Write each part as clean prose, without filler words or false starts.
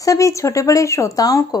सभी छोटे बड़े श्रोताओं को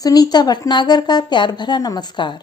सुनीता भटनागर का प्यार भरा नमस्कार।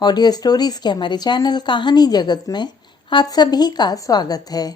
ऑडियो स्टोरीज के हमारे चैनल कहानी जगत में आप सभी का स्वागत है।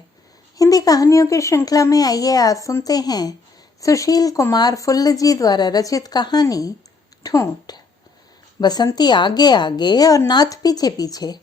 हिंदी कहानियों की श्रृंखला में आइए आज सुनते हैं सुशील कुमार फुल्ल जी द्वारा रचित कहानी ठूंठ। बसंती आगे आगे और नाथ पीछे पीछे,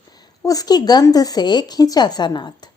उसकी गंध से खींचा सा नाथ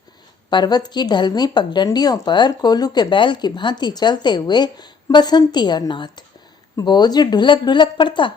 पर्वत की ढलवी पगडंडियों पर कोलू के बैल की भांति चलते हुए बसंती और नाथ बोझ ढुलक ढुलक पड़ता।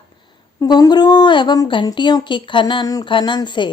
घुंघरुओं एवं घंटियों की खनन खनन से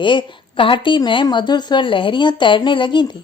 घाटी में मधुर स्वर लहरियां तैरने लगी थी।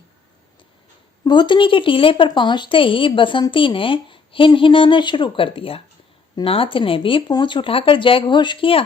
भूतनी के टीले पर पहुंचते ही बसंती ने हिनहिनाना शुरू कर दिया। नाथ ने भी पूंछ उठाकर जय घोष किया।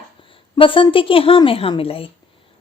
बसंती की हाँ में हाँ मिलाई।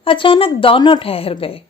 अचानक दोनों ठहर गए।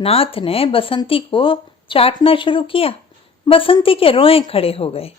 नाथ ने बसंती को चाटना शुरू किया। बसंती के रोए खड़े हो गए।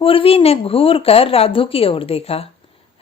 उर्वी ने घूर कर राधु की ओर देखा।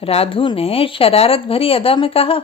राधु ने शरारत भरी अदा में कहा,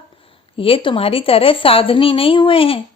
ये तुम्हारी तरह साधनी नहीं हुए हैं।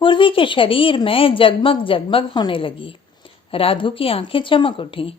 उर्वी के शरीर में जगमग जगमग होने लगी। राधु की आंखें चमक उठी।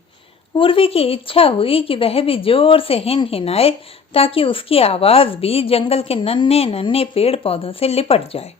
उर्वी की इच्छा हुई कि वह भी जोर से हिनहिनाए ताकि उसकी आवाज भी जंगल के नन्हे नन्हे पेड़ पौधों से लिपट जाए।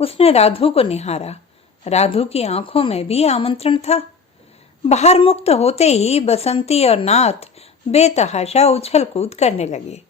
उसने राधु को निहारा। राधु की आंखों में भी आमंत्रण था। बाहर मुक्त होते ही बसंती और नाथ बेतहाशा उछल कूद करने लगे।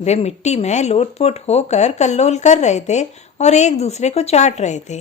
वे मिट्टी में लोटपोट होकर कल्लोल कर रहे थे और एक दूसरे को चाट रहे थे।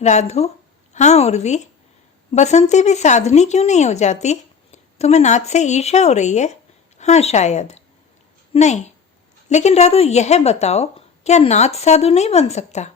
राधु, हाँ उर्वी, बसंती भी साधनी क्यों नहीं हो जाती? तुम्हें नाथ से ईर्ष्या हो रही है? हाँ शायद। नहीं, लेकिन राधु यह बताओ, क्या नाथ साधु नहीं बन सकता?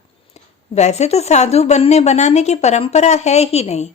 वैसे तो साधु बनने बनाने की परंपरा है ही नहीं।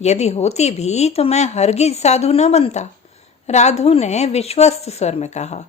यदि होती भी तो मैं हरगिज साधु न बनता। राधु ने विश्वस्त स्वर में कहा।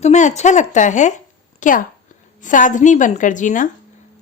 तुम्हें अच्छा लगता है क्या साधनी बनकर जीना?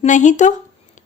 नहीं तो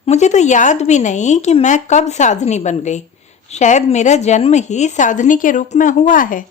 मुझे तो याद भी नहीं कि मैं कब साधनी बन गई। शायद मेरा जन्म ही साधनी के रूप में हुआ है।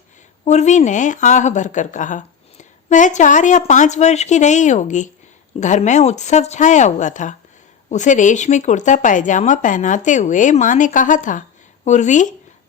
उर्वी ने आह भरकर कहा। वह 4 या 5 वर्ष की रही होगी। घर में उत्सव छाया हुआ था। उसे रेशमी कुर्ता पायजामा पहनाते हुए माँ ने कहा था, उर्वी,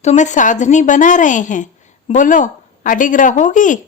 तुम्हें साधनी बना रहे हैं, बोलो अडिग रहोगी?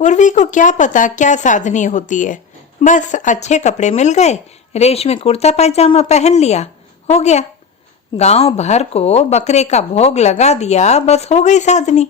उर्वी को क्या पता क्या साधनी होती है। बस अच्छे कपड़े मिल गए, रेशमी कुर्ता पायजामा पहन लिया, हो गया। गांव भर को बकरे का भोग लगा दिया, बस हो गई साधनी।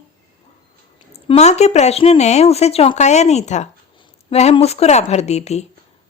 माँ के प्रश्न ने उसे चौंकाया नहीं था। वह मुस्कुरा भर दी थी।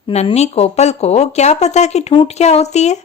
नन्ही कोपल को क्या पता कि ठूंठ क्या होती है।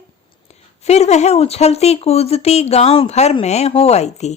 फिर वह उछलती कूदती गांव भर में हो आई थी।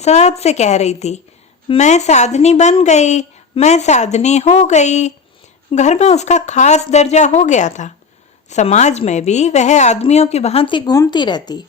सबसे कह रही थी, मैं साधनी बन गई, मैं साधनी हो गई। घर में उसका खास दर्जा हो गया था। समाज में भी वह आदमियों की भांति घूमती रहती।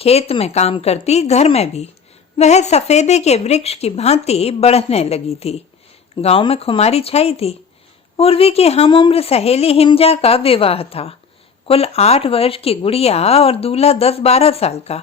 खेत में काम करती, घर में भी वह सफेदे के वृक्ष की भांति बढ़ने लगी थी। गांव में खुमारी छाई थी। उर्वी की हम उम्र सहेली हिमजा का विवाह था। कुल 8 वर्ष की गुड़िया और दूल्हा 10-12 साल का,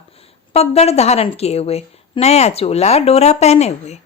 पगड़ धारण किए हुए, नया चोला डोरा पहने हुए।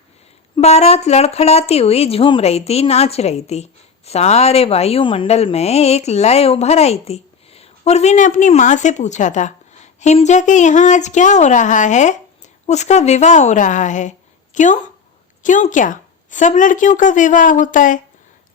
बारात लड़खड़ाती हुई झूम रही थी, नाच रही थी। सारे वायुमंडल में एक लय उभर आई थी। उर्वी ने अपनी माँ से पूछा था, हिमजा के यहाँ आज क्या हो रहा है? उसका विवाह हो रहा है। क्यों? क्यों क्या? सब लड़कियों का विवाह होता है।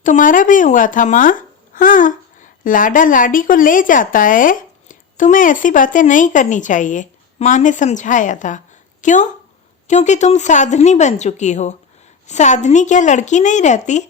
तुम्हारा भी हुआ था माँ? हाँ, लाडा लाडी को ले जाता है। तुम्हें ऐसी बातें नहीं करनी चाहिए, माँ ने समझाया था। क्यों? क्योंकि तुम साधनी बन चुकी हो। साधनी क्या लड़की नहीं रहती?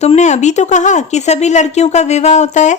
तुमने अभी तो कहा कि सभी लड़कियों का विवाह होता है।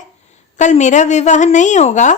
कल मेरा विवाह नहीं होगा?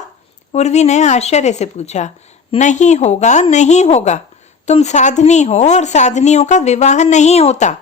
उर्वी ने आश्चर्य से पूछा। नहीं होगा, नहीं होगा। तुम साधनी हो और साधनियों का विवाह नहीं होता,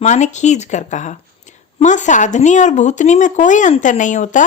माँ ने खींच कर कहा। माँ, साधनी और भूतनी में कोई अंतर नहीं होता।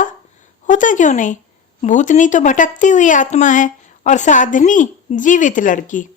होता क्यों नहीं? भूतनी तो भटकती हुई आत्मा है और साधनी जीवित लड़की।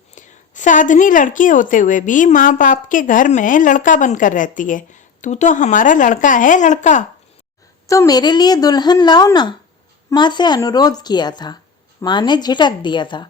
साधनी लड़की होते हुए भी माँ बाप के घर में लड़का बनकर रहती है। तू तो हमारा लड़का है, लड़का। तो मेरे लिए दुल्हन लाओ ना, माँ से अनुरोध किया था। माँ ने झिटक दिया था।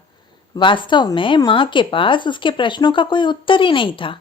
वास्तव में माँ के पास उसके प्रश्नों का कोई उत्तर ही नहीं था।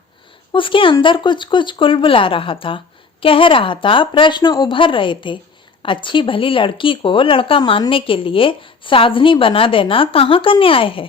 उसके अंदर कुछ कुछ कुलबुला रहा था, कह रहा था, प्रश्न उभर रहे थे। अच्छी भली लड़की को लड़का मानने के लिए साधनी बना देना कहाँ का न्याय है?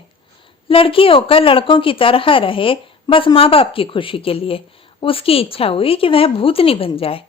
लड़की होकर लड़कों की तरह रहे, बस माँ बाप की खुशी के लिए। उसकी इच्छा हुई कि वह भूतनी बन जाए,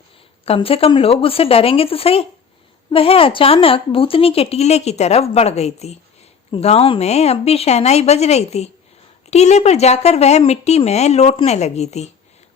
कम से कम लोग उससे डरेंगे तो सही। वह अचानक भूतनी के टीले की तरफ बढ़ गई थी। गांव में अब भी शहनाई बज रही थी। टीले पर जाकर वह मिट्टी में लौटने लगी थी।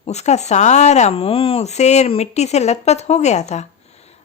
उसका सारा मुंह सिर मिट्टी से लथपथ हो गया था।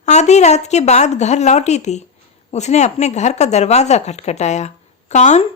आधी रात के बाद घर लौटी थी। उसने अपने घर का दरवाजा खटखटाया। कौन?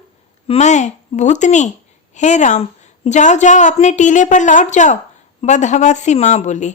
मैं, भूतनी। हे राम, जाओ जाओ, अपने टीले पर लौट जाओ, बदहवासी माँ बोली।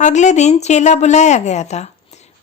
अगले दिन चेला बुलाया गया था।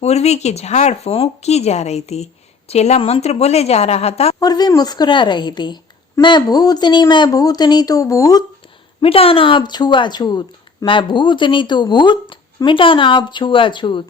उर्वी की झाड़ फूंक की जा रही थी। चेला मंत्र बोले जा रहा था। उर्वी मुस्कुरा रही थी। मैं भूतनी तू भूत, मिटाना अब छुआछूत। मैं भूतनी तू भूत, मिटाना अब छुआछूत।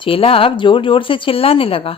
चेला अब जोर जोर से चिल्लाने लगा।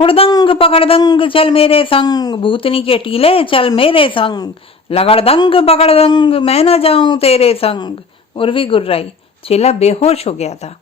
हुड़दंग पकड़दंग चल मेरे संग, भूतनी के टीले चल मेरे संग। लगड़दंग पकड़दंग मैं न जाऊं तेरे संग। उर्वी गुर्राई। चेला बेहोश हो गया था।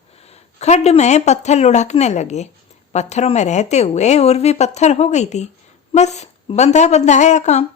खड्ड में पत्थर लुढ़कने लगे। पत्थरों में रहते हुए उर्वी पत्थर हो गई थी। बस बंधा बंधाया काम।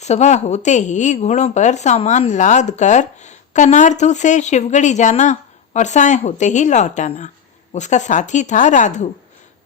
सुबह होते ही घोड़ों पर सामान लाद कर कनारथू से शिवगढ़ी जाना और साय होते ही लौट आना। उसका साथी था राधू।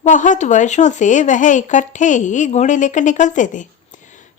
बहुत वर्षों से वह इकट्ठे ही घोड़े लेकर निकलते थे।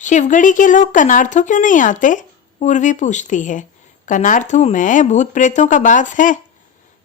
शिवगढ़ी के लोग कनारथू क्यों नहीं आते? उर्वी पूछती है। कनारथू में भूत प्रेतों का वास है।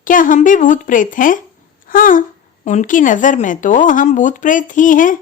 क्या हम भी भूत प्रेत हैं? हाँ, उनकी नजर में तो हम भूत प्रेत ही हैं।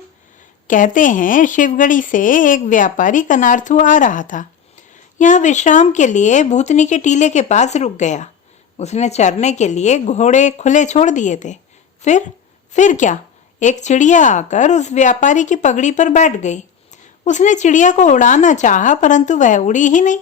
कहते हैं शिवगढ़ी से एक व्यापारी कनारथू आ रहा था। यहाँ विश्राम के लिए भूतनी के टीले के पास रुक गया। उसने चरने के लिए घोड़े खुले छोड़ दिए थे। फिर क्या? एक चिड़िया आकर उस व्यापारी की पगड़ी पर बैठ गई। उसने चिड़िया को उड़ाना चाहा, परंतु वह उड़ी ही नहीं।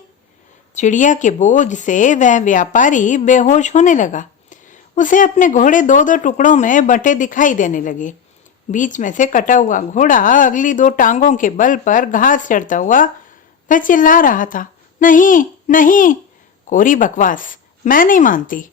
चिड़िया के बोझ से वह व्यापारी बेहोश होने लगा। उसे अपने घोड़े दो दो टुकड़ों में बंटे दिखाई देने लगे। बीच में से कटा हुआ घोड़ा अगली दो टांगों के बल पर घास चढ़ता हुआ वह चिल्ला रहा था। नहीं नहीं, कोरी बकवास, मैं नहीं मानती।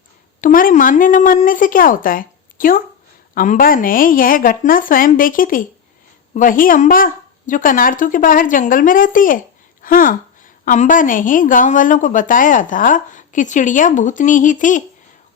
तुम्हारे मानने न मानने से क्या होता है? क्यों? अम्बा ने यह घटना स्वयं देखी थी। वही अम्बा जो कनारथू के बाहर जंगल में रहती है? हाँ, अम्बा ने ही गांव वालों को बताया था कि चिड़िया भूतनी ही थी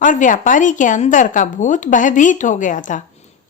और व्यापारी के अंदर का भूत भयभीत हो गया था,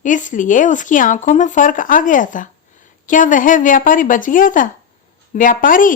इसलिए उसकी आंखों में फर्क आ गया था। क्या वह व्यापारी बच गया था? व्यापारी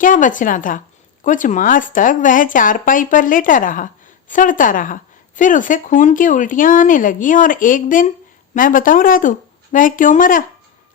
क्या बचना था? कुछ मास तक वह चारपाई पर लेटा रहा, सड़ता रहा। फिर उसे खून की उल्टियां आने लगी और एक दिन, मैं बताऊं राधू, वह क्यों मरा?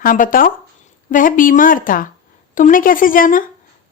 हाँ बताओ। वह बीमार था। तुमने कैसे जाना?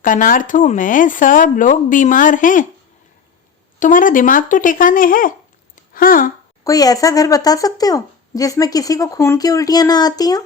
कनारथू में सब लोग बीमार हैं। तुम्हारा दिमाग तो ठिकाने है? हाँ, कोई ऐसा घर बता सकते हो जिसमें किसी को खून की उल्टियां ना आती हो?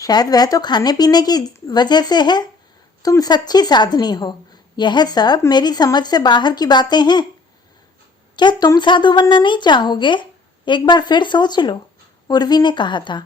शायद वह तो खाने पीने की वजह से है। तुम सच्ची साधनी हो। यह सब मेरी समझ से बाहर की बातें हैं। क्या तुम साधु बनना नहीं चाहोगे? एक बार फिर सोच लो, उर्वी ने कहा था।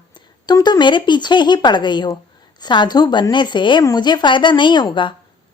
तुम तो मेरे पीछे ही पड़ गई हो। साधु बनने से मुझे फायदा नहीं होगा।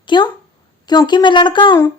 क्यों? क्योंकि मैं लड़का हूँ।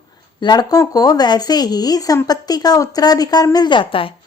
लड़कों को वैसे ही संपत्ति का उत्तराधिकार मिल जाता है,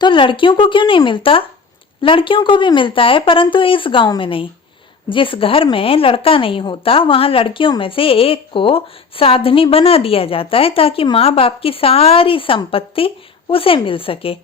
तो लड़कियों को क्यों नहीं मिलता? लड़कियों को भी मिलता है, परंतु इस गांव में नहीं। जिस घर में लड़का नहीं होता वहां लड़कियों में से एक को साधनी बना दिया जाता है ताकि माँ बाप की सारी संपत्ति उसे मिल सके,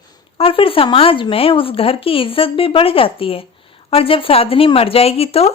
और फिर समाज में उस घर की इज्जत भी बढ़ जाती है। और जब साधनी मर जाएगी तो?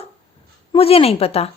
मुझे नहीं पता।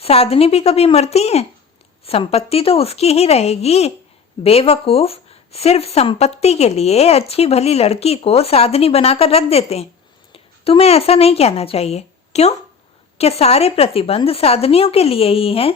साधनी भी कभी मरती है? संपत्ति तो उसकी ही रहेगी। बेवकूफ सिर्फ संपत्ति के लिए अच्छी भली लड़की को साधनी बनाकर रख देते हैं। तुम्हें ऐसा नहीं कहना चाहिए। क्यों? क्या सारे प्रतिबंध साधनियों के लिए ही हैं?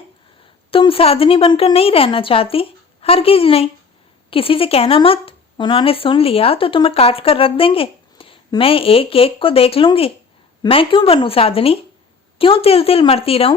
तुम साधनी बनकर नहीं रहना चाहती? हरगिज नहीं। किसी से कहना मत, उन्होंने सुन लिया तो तुम्हें काट कर रख देंगे। मैं एक एक को देख लूंगी। मैं क्यों बनूं साधनी? क्यों तिल तिल मरती रहूं?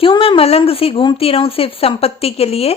क्यों मैं मलंग सी घूमती रहूं सिर्फ संपत्ति के लिए?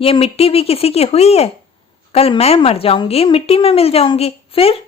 ये मिट्टी भी किसी की हुई है। कल मैं मर जाऊंगी, मिट्टी में मिल जाऊंगी। फिर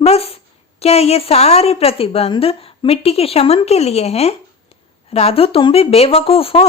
बस, क्या ये सारे प्रतिबंध मिट्टी के शमन के लिए हैं? राधु, तुम भी बेवकूफ हो।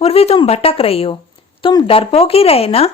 उर्वी, तुम भटक रही हो। तुम डरपोक ही रहे ना।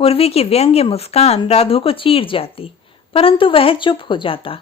उर्वी की व्यंग्य मुस्कान राधु को चीर जाती, परंतु वह चुप हो जाता।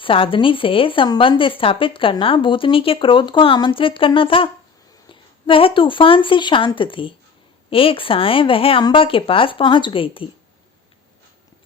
साधनी से संबंध स्थापित करना भूतनी के क्रोध को आमंत्रित करना था। वह तूफान से शांत थी। एक साय वह अम्बा के पास पहुंच गई थी।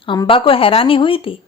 अम्बा को हैरानी हुई थी।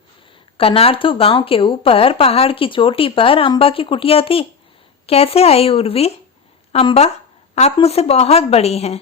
कनार्थू गांव के ऊपर पहाड़ की चोटी पर अम्बा की कुटिया थी। कैसे आई उर्वी? अम्बा, आप मुझसे बहुत बड़ी हैं।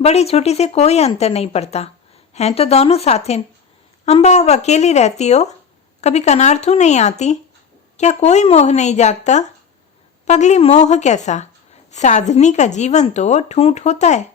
बड़ी छोटी से कोई अंतर नहीं पड़ता, हैं तो दोनों साथिन। अम्बा, अब अकेली रहती हो? कभी कनार्थू नहीं आती? क्या कोई मोह नहीं जागता? पगली, मोह कैसा? साधनी का जीवन तो ठूंठ होता है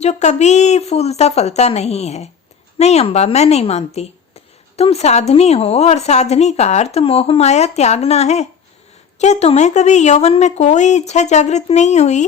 जो कभी फूलता फलता नहीं है। नहीं अम्बा, मैं नहीं मानती। तुम साधनी हो और साधनी का अर्थ मोह माया त्यागना है। क्या तुम्हें कभी यौवन में कोई इच्छा जागृत नहीं हुई?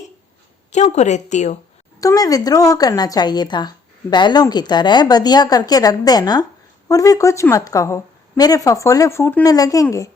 क्यों कुरेदती हो? तुम्हें विद्रोह करना चाहिए था। बैलों की तरह बधिया करके रख देना और भी कुछ मत कहो, मेरे फफोले फूटने लगेंगे।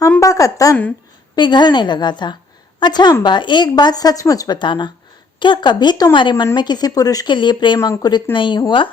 अम्बा का तन पिघलने लगा था। अच्छा अम्बा, एक बात सचमुच बताना, क्या कभी तुम्हारे मन में किसी पुरुष के लिए प्रेम अंकुरित नहीं हुआ?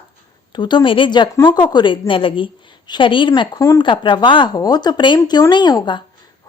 तू तो मेरे जख्मों को कुरेदने लगी। शरीर में खून का प्रवाह हो तो प्रेम क्यों नहीं होगा?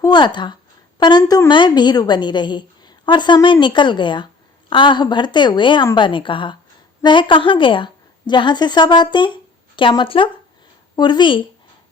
हुआ था, परंतु मैं भीरू बनी रही और समय निकल गया। आह भरते हुए अम्बा ने कहा। वह कहाँ गया जहाँ से सब आते हैं? क्या मतलब? उर्वी,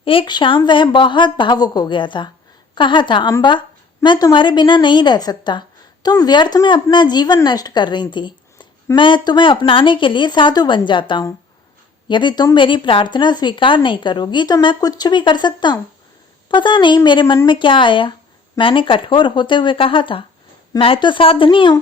एक शाम वह बहुत भावुक हो गया था। कहा था, अम्बा, मैं तुम्हारे बिना नहीं रह सकता। तुम व्यर्थ में अपना जीवन नष्ट कर रही थी। मैं तुम्हें अपनाने के लिए साधु बन जाता हूँ। यदि तुम मेरी प्रार्थना स्वीकार नहीं करोगी तो मैं कुछ भी कर सकता हूँ। पता नहीं मेरे मन में क्या आया, मैंने कठोर होते हुए कहा था, मैं तो साधनी हूँ।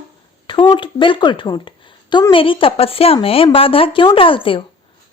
ठूठ, बिल्कुल ठूठ। तुम मेरी तपस्या में बाधा क्यों डालते हो?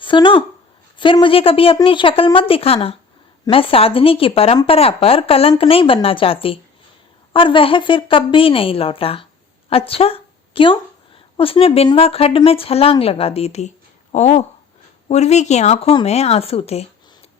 सुनो, फिर मुझे कभी अपनी शक्ल मत दिखाना। मैं साधनी की परंपरा पर कलंक नहीं बनना चाहती। और वह फिर कभी नहीं लौटा। अच्छा, क्यों? उसने बिनवा खड्ड में छलांग लगा दी थी। ओह! उर्वी की आंखों में आंसू थे।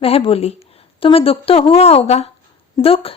वह बोली, तुम्हें दुख तो हुआ होगा। दुख?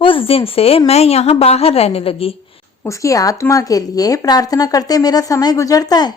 उस दिन से मैं यहाँ बाहर रहने लगी। उसकी आत्मा के लिए प्रार्थना करते मेरा समय गुजरता है।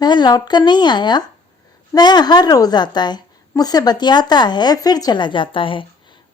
वह लौटकर नहीं आया। वह हर रोज आता है, मुझसे बतियाता है, फिर चला जाता है।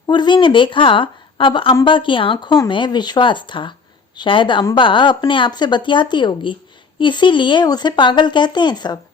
उर्वी ने देखा, अब अम्बा की आंखों में विश्वास था। शायद अम्बा अपने आप से बतियाती होगी, इसीलिए उसे पागल कहते हैं सब।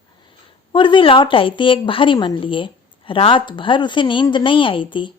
उर्वी लौट आई थी एक भारी मन लिए। रात भर उसे नींद नहीं आई थी।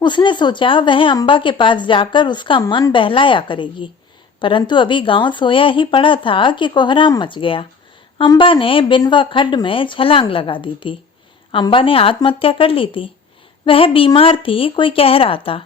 उसने सोचा वह अम्बा के पास जाकर उसका मन बहलाया करेगी, परंतु अभी गांव सोया ही पड़ा था कि कोहराम मच गया। अम्बा ने बिनवा खड्ड में छलांग लगा दी थी। अम्बा ने आत्महत्या कर ली थी। वह बीमार थी, कोई कह रहा था।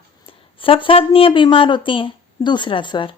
सब साधनियां बीमार होती हैं। दूसरा स्वर,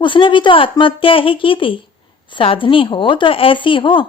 उसने भी तो आत्महत्या ही की थी। साधनी हो तो ऐसी हो।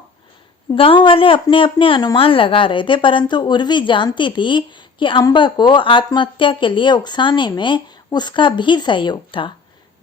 गांव वाले अपने अपने अनुमान लगा रहे थे, परंतु उर्वी जानती थी कि अम्बा को आत्महत्या के लिए उकसाने में उसका भी सहयोग था।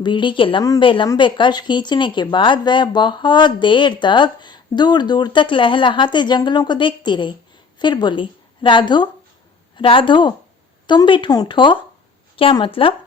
बीड़ी के लंबे लंबे कश खींचने के बाद वह बहुत देर तक दूर दूर तक लहलहाते जंगलों को देखती रही। फिर बोली, राधो, राधो, तुम भी ठूंठ हो? क्या मतलब?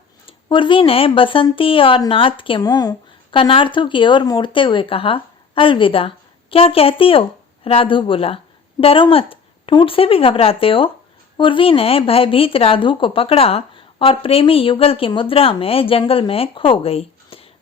उर्वी ने बसंती और नाथ के मुंह कनार्थू की ओर मोड़ते हुए कहा। अलविदा। क्या कहती हो? राधु बोला। डरो मत, ठूंठ से भी घबराते हो? उर्वी ने भयभीत राधु को पकड़ा और प्रेमी युगल की मुद्रा में जंगल में खो गई।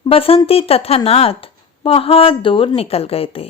बसंती तथा नाथ बहुत दूर निकल गए थे।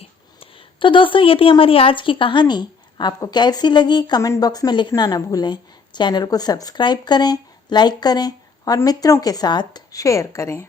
तो दोस्तों, यदि हमारी आज की कहानी आपको कैसी लगी कमेंट बॉक्स में लिखना ना भूलें। चैनल को सब्सक्राइब करें, लाइक करें और मित्रों के साथ शेयर करें।